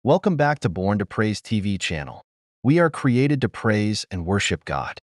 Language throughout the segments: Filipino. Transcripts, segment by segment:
Welcome back to Born to Praise TV channel. We are created to praise and worship God.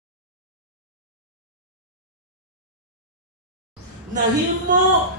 Nahimo,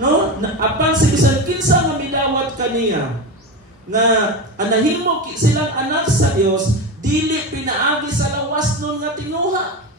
no? Apan sa bisan kinsa nga midawat kaniya nga nahimo silang anak sa Dios, dili pinaagi sa lawas nun nga tinuha.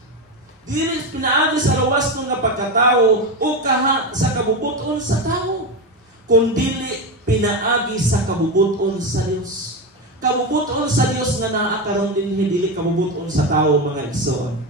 Dili pinaagi sa lawas nun nga pagkatao o kaha sa kabubuton sa tao, kundi pinaagi sa kabubuton sa Dios. Kabubuton sa Dios nga naa karon dinhi, dili kabubuton sa tao, mga igsoon.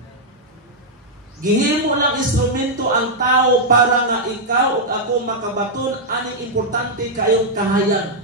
Gihimo lang instrumento ang tao para nga ikaw ug ako makabaton aning importante kayong kahayag.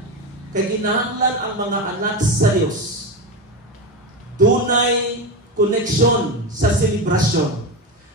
Kay kinahanglan ang mga anak sa Dios dunay connection sa selebrasyon.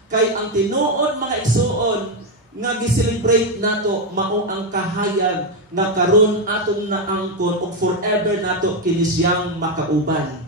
Kay ang tinuod, mga igsoon, nga gi-celebrate nato mao ang kahayag nga karon atong naangkon ug forever nato kini siyang makauban.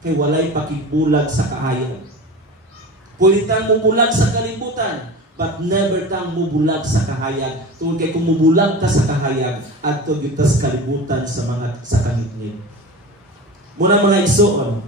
Kay walay pakibulag sa kahayag. Pwede tang mubulag sa kalibutan, but never tang mubulag sa kahayag. Tungod kay kung mubulag ka sa kahayag, adto gyud tas kalibutan sa mga sa kangitngit. Muna, mga igsoon,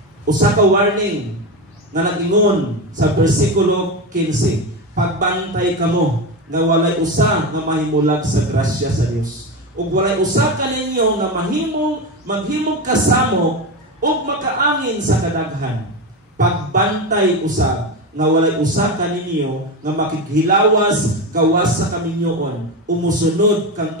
usa ka warning nga nag-ingon sa bersikulo 15. Pagbantay kamo nga walay usa nga mahimulag sa grasya sa Dios. Ug walay usa kaninyo nga maghimog kasamo ug makaangin sa kadaghan. Pagbantay usab nga walay usa kaninyo nga makighilawas gawas sa kaminyoon, umusunod kang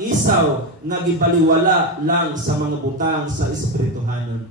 isaw nga gibaliwala lang sa mga butang sa espirituhanon.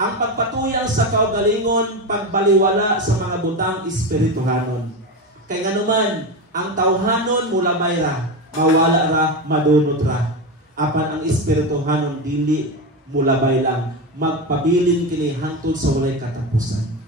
Ang pagpatuyang sa kaugalingon, pagbaliwala sa mga butang espirituhanon. Kay nganuman ang tawhanon mula mayra, mawala ra, madunot ra. Apan ang espirituhanon dili mulabay lang, magpabilin kini hangtod sa walay katapusan.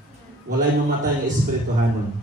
Walay mamatay ang espirituhanon.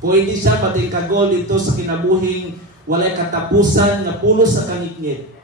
Pwede siya patingkagol dito sa kinabuhing walay katapusan nga pulos sa kangitngit.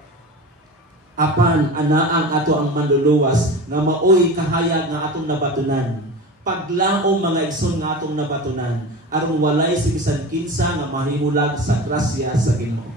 Apan anaang ato ang manluluwas nga maoy kahayag nga atong nabatunan. Paglaom, mga igsoon, nga atong nabatunan aron walay si bisan kinsa nga mahimulag sa grasya sa Ginoo.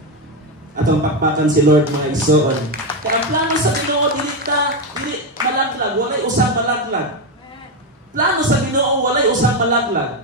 Atong pakpakan si Lord, mga igsoon. Kaya ang plano sa Ginoo dili malaglag, walay usab malaglag. Plano sa Ginoo walay usab malaglag.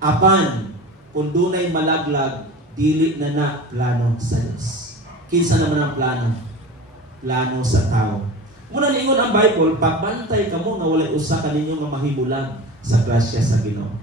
Apan kung dunay malaglag, dili na plano sa Dios. Kinsa naman ang plano? Plano sa tao. Muna niingon ang Bible, pagbantay kamo nga walay usa kaninyo nga mahimulag sa grasya sa Ginoo.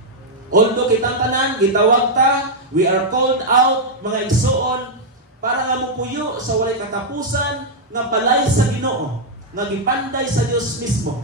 Although kitang tanan gitawag ta, we are called out, mga igsoon, para nga mupuyo sa walay katapusan nga balay sa Ginoo, nga gipanday sa Dios mismo.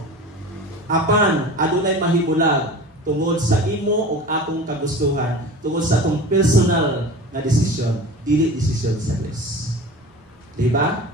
Apan adunay mahimulag tungod sa imo ug atong kagustuhan, tungod sa atong personal na desisyon, dili desisyon sa Dios. Diba?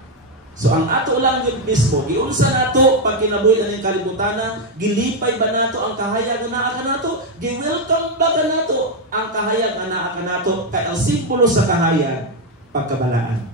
So ang ato lang yun mismo, giunsa nato pag kinabuhi aning kalibutana, gilipay ba nato ang kahayag nga naa kanato? Gi-welcome ba kanato ang kahayag nga naa kanato? Kay ang simbolo sa kahayag, pagkabalaan.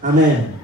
Amen.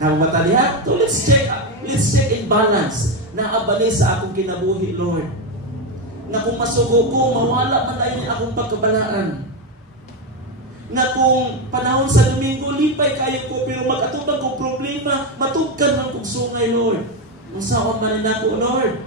Now matalihat, so let's check in balance. Naabali sa akong kinabuhi, Lord. Nga kung masugo ko, mawala man tayo ni akong pagkabalaan. Nga kung panahon sa Domingo, lipay kayo ko, pero mag-atubag kong problema, matugkan ng kong sungay, Lord. Masaon man na ko, Lord.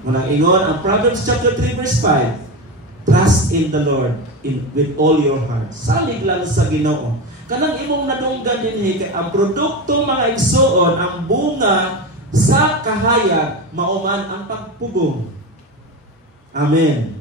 Munang ingon, ang Proverbs chapter 3 verse 5, trust in the Lord with all your heart. Salig lang sa Ginoo. Kanang imong nadunggan din kay ang produkto, mga igsoon, ang bunga sa kahayag, mauman ang pagpugong. Amen.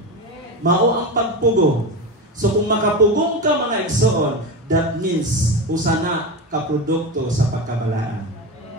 Mao ang pagpugong. So kung makapugong ka, mga igsoon, that means usana ka produkto sa pagkabalaan.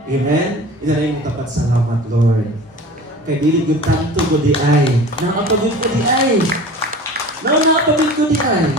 Amen. Inaray mo tapat salamat, Lord. Kay dili gyud tanto ko di ay. Nakapagud ko di ay. Nakapagud ko di ay.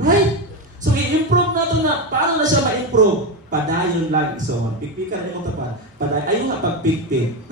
Right? So i-improve nato na. Paano na siya ma-improve? Padayon lang, igsoon. Pikpikan mo tapat. Ayaw nga pagpikpik.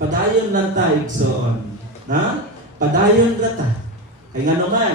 Padayon lang tayo, igsoon. Padayon lang ta. Kaya nga naman,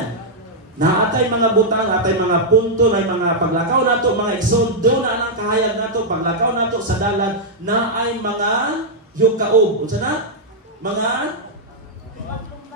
naatay mga butang, atay mga punto, na mga paglakaw nato, mga igsoon, doon na ang kahayag nato, paglakaw nato sa dalan, na ay mga yukaob. Unsa na? Mga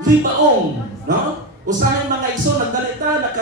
libaong. No? Usahay mga igsoon, nagdalita,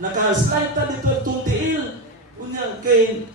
naka-slide ta dito itong tiil. Unya, kay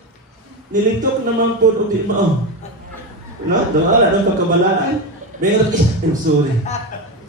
nilitok naman po o di mao. No? Doon, anong pagkabalaan? Mayroon, I'm sorry.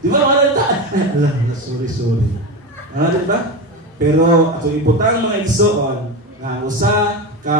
Di ba, wala na? Alam, sorry. Di ba? Pero, atong ibutang mga igsoon, nga usa ka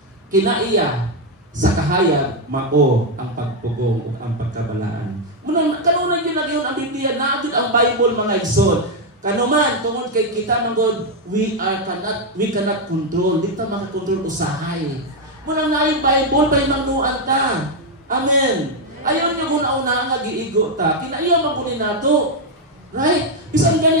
kinaiya sa kahayag, mao ang pagpugong o ang pagkabalaan. Munang, kanunan yun nagyon ang Biblia, natin ang Bible mga igsoon. Kanuman, tungod kay kita nangod, we cannot control. Di ta makakontrol usahay. Munang naay Bible, pa'y magnuan ta. Amen. Ayaw niyo una-una nga giigo ta. Kinaiya magunin nato. Right? Bisan gani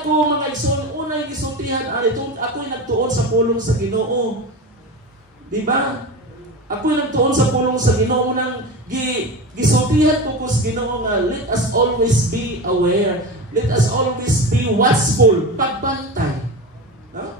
ako mga igsoon, unay gisultihan ari ako'y nagtuon sa pulong sa Ginoo. Di ba? Ako'y nagtuon sa pulong sa Ginoo nang gisultihan ko sa Ginoo nga let us always be aware. Let us always be watchful. Pagbantay. No?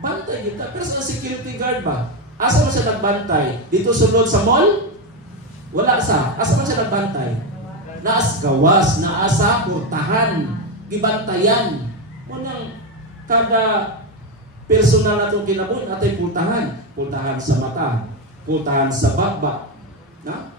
Bantay kita. Pero sa security guard ba? Asa mo siya nagbantay? Dito sulod sa mall? Wala sa. Asa mo siya nagbantay? Naas gawas, naasa portahan, gibantayan. Munang kada personal na itong kinabuhi, natay pultahan. Pultahan sa mata, pultahan sa bakba,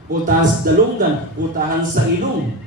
pultahan sa dalunggan, pultahan sa ilong.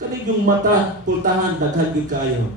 Kanig yung mata, pultahan, daghan kayo.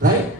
Right?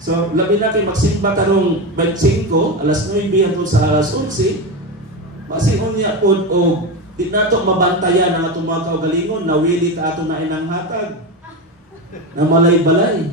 So, labi na kayo magsimba karong 25, alas 9 hangtod sa alas 11, masihon niya po o di nato mabantayan ang atong mga kaugalingon, nawili ka ato na inang hatag, na malay-balay.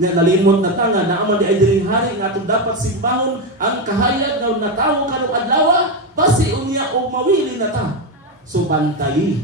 Na nalimot na tanga, na aman di ay diring hari, nga atong dapat simbahon ang kahayag na natawo karong adlaw, basi unya o mawili na ta. So, bantayi.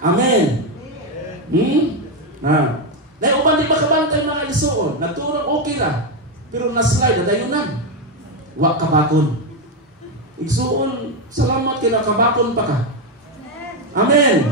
Amen. Na uban di makabantay mga igsoon, naturang okay ra, pero na-slide, nadayunan. Wa kabakon. Igsoon, salamat kay nakabakon pa ka. Amen.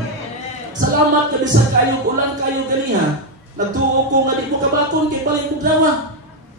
Salamat ka bisan kayo, ulan kayo ganiha. Natuo ko nga di mo kabakon, kay balik mo dawa.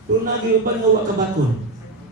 Pero nagiuban nga wa kabakon.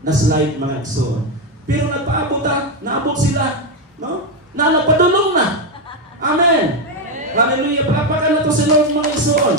Na-slide mga igsoon. Pero nagpaabot naabot sila. No? Na napadulong na. Amen. Hallelujah. Palapakan na to sa Lord mga igsoon.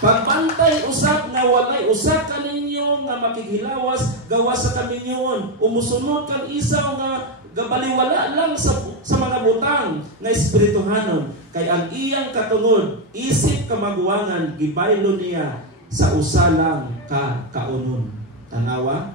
Pagbantay usap nga walay usa ka ninyo nga makighilawas gawas sa kaminyoon. Umusunod kang isaw nga gabaliwala lang sa mga butang nga espirituhanon. Kay ang iyang katungod, isip kamaguangan, gibaylo niya sa usa lang ka kaunon. Tanawa?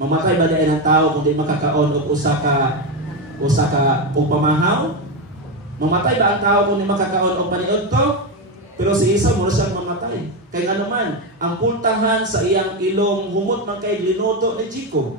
Mamatay ba diay ng tao kung di makakaon og usa ka og pamahaw? Mamatay ba ang tao kung di makakaon og paniudto? Pero si isa mo siyang mamatay. Kaya nga naman, ang pultahan sa iyang ilong humot man kay linuto ni Chico.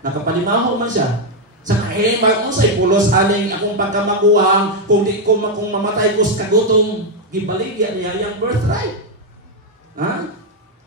Nakapanimaho man siya. Sa mausay pulos aning akong pagkamakuhang kung mamatay ko sa kagutong gibaligya niya yung birthright.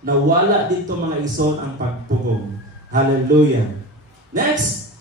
Nawala dito mga ison ang pagpugong. Hallelujah. Next,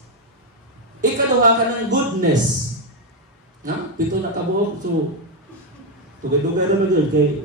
ikaduha ka ng goodness. Pito na kabuok. So, tugay-dugay na doon kay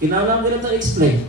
kinaulang ko na explain.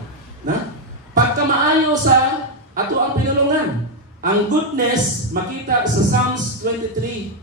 Pagkamaayo sa ato ang pinulungan. Ang goodness makita sa Psalms 23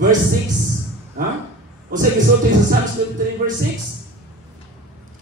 verse 6. O sige, gisulti sa Psalms 23 verse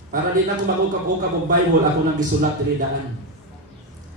6. Para din ako magukab-ukab og Bible, ako nang gisulat diri daan.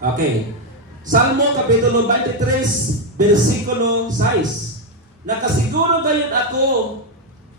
Okay. Salmo kapitulo 23 versikulo 6. Nakasiguro gayud ako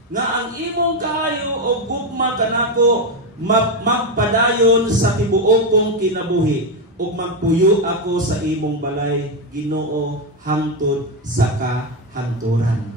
nga ang imong kaayo o gugma kanako magpadayon sa tibuok kong kinabuhi ug magpuyo ako sa imong balay, Ginoo, hangtod sa kahanturan.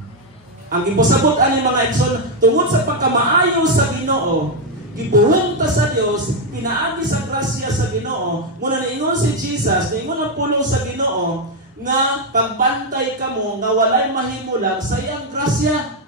Ang ipasabot ani mga igsoon tungod sa pagkamaayo sa Ginoo, gibuhong ta sa Dios, pinaagi sa grasya sa Ginoo. Muna niingon si Jesus, niingon ang pulong sa Ginoo nga pagbantay kamo nga walay mahimulag sa iyang grasya.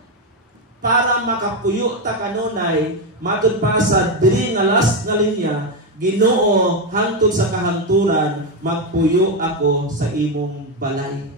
Para makapuyo ta kanunay matud pa sa diri nga last nga linya, Ginoo, hangtod sa kahanturan magpuyo ako sa imong balay.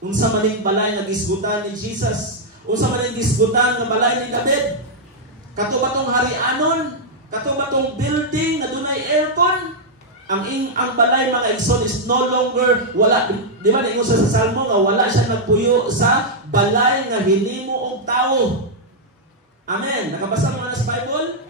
Unsa man ning balay nga gisgutan ni Jesus? Unsa man ning gisgutan nga balay ni David? Kato ba tong harianon? Kato ba tong building nga dunay aircon? Ang balay mga igsoon is no longer wala, di ba naingon sa Salmo nga wala siya nagpuyo sa balay nga hinimo og tao. Amen. Nakabasa mo na sa Bible?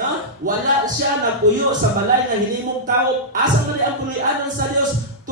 No? Wala siya nagpuyo sa balay nga hinimong tao. Asa man ang puloy-an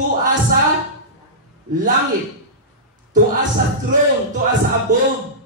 Tua sa langit. Tua sa throne. Tua sa above.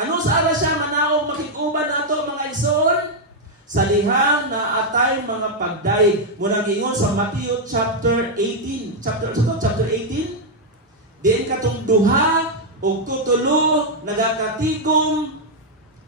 Ano sa ara siya manaog makikuban nato mga igsoon? Sa diha na atay mga pagdaig. Munang ingon sa Matthew chapter 18. Chapter 18. Diin katong duha o tutulo nagakatigom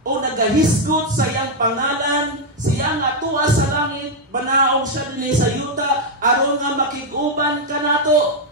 o nagahisgot sa iyang pangalan, siya nga tuwa sa langit, banaog siya din sa yuta, aron nga makiguban ka nato.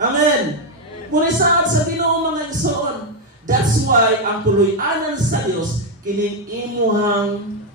Amen. Muna saad sa Ginoo mga igsoon. That's why ang puloy-anan sa Dios kining imuhang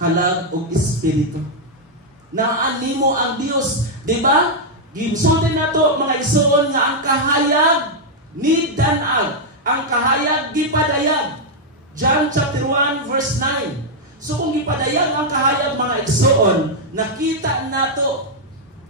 kalag og espiritu. Naan nimo ang Dios, di ba? Gimsulti nato mga igsoon nga ang kahayag ni danag, ang kahayag gipadayag. John chapter 1 verse 9. So kung gipadayag ang kahayag mga igsoon, nakita nato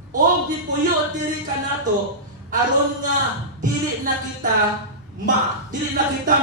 o gipuyo diri ka nato aron nga dili na kita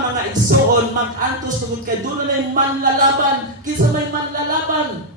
mga igsoon mag-antos tungod kay dulo na manlalaban. Kinsa may manlalaban?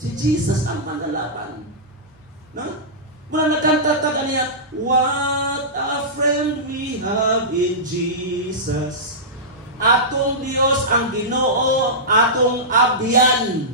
Si Jesus ang manlalaban. No? Muna nagkanta niya, what a friend we have in Jesus. Atong Dios ang Ginoo, atong abyan.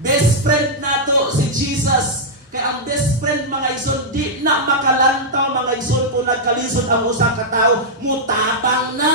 Best friend nato si Jesus. Kaya ang best friend mga igsoon di na makalantaw mga igsoon kung nagkalisod ang usa ka tawo, mutabang na.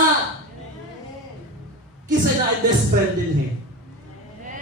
Kisay na ay best friend din he.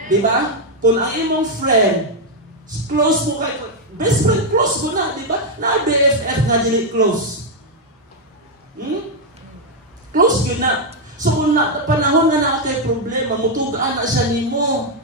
Di ba? Kung ang imong friend close mo kay best friend close ko na, di ba? Na BFF nga dili close. Close yun na. So kung panahon nga na kay problema, mutugaan na siya nimo.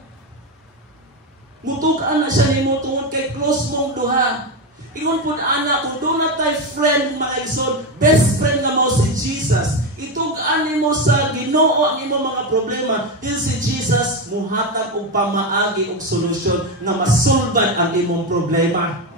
Mutugaan na siya nimo tungod kay close mong duha. Ingon pud ana kung do na tay friend mga igsoon, best friend nga mo si Jesus. Itugaan nimo sa Ginoo ang imo mga problema. Din si Jesus muhatag og pamaagi og solusyon nga masulbad ang imong problema.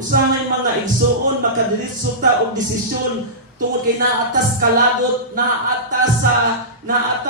Usahay mga igsoon makadiretso ta og desisyon tungod kay naatas kalagot, naata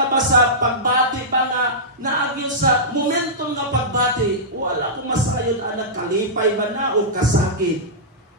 ba sa pagbati pa nga, naagyo sa momentum nga pagbati, wala kong masayod anak kalipay ba na o kasakit.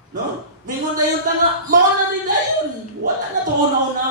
No? Mingon na yun tanga, mauna nila yun. Wala na ito una-una,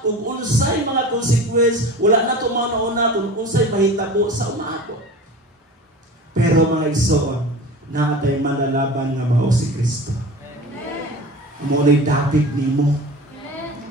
kung unsay mga consequence, wala na ito mauna-una, kung unsay mahitabo sa umako. Pero mga igsoon, naatay manlalaban nga mao si Kristo. Amuna'y dapit nimo.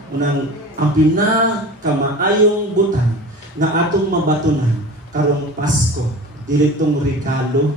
Unang ang pinakamaayong butang na atong mabatunan karong Pasko, dili tong regalo.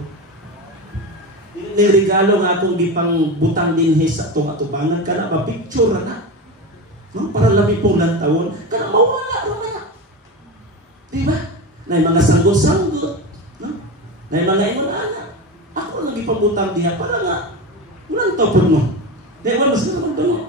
Ni regalo nga atong gipang butang dinhi sa atong atubangan kana ba picture na. No, para labi pong lantawon kana mawala ra na. Di ba? Nay mga sanggo-sanggo, no? Nay mga ingon ana. Ako lang gipang butang diha para nga ulan topon mo. Di ba mas naman to?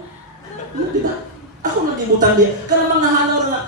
Di ba? Ako nagibutan diya. Kana mga hanor nga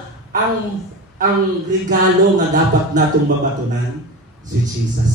ang regalo nga dapat natong mabatunan si Jesus.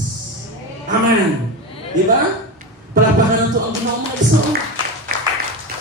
Amen. Di ba? Palapakan nato ang Ginoo mga igsoon.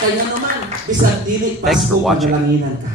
Kaya naman bisag dili Pasko malanginan ka.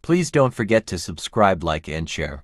Please don't forget to subscribe, like, and share.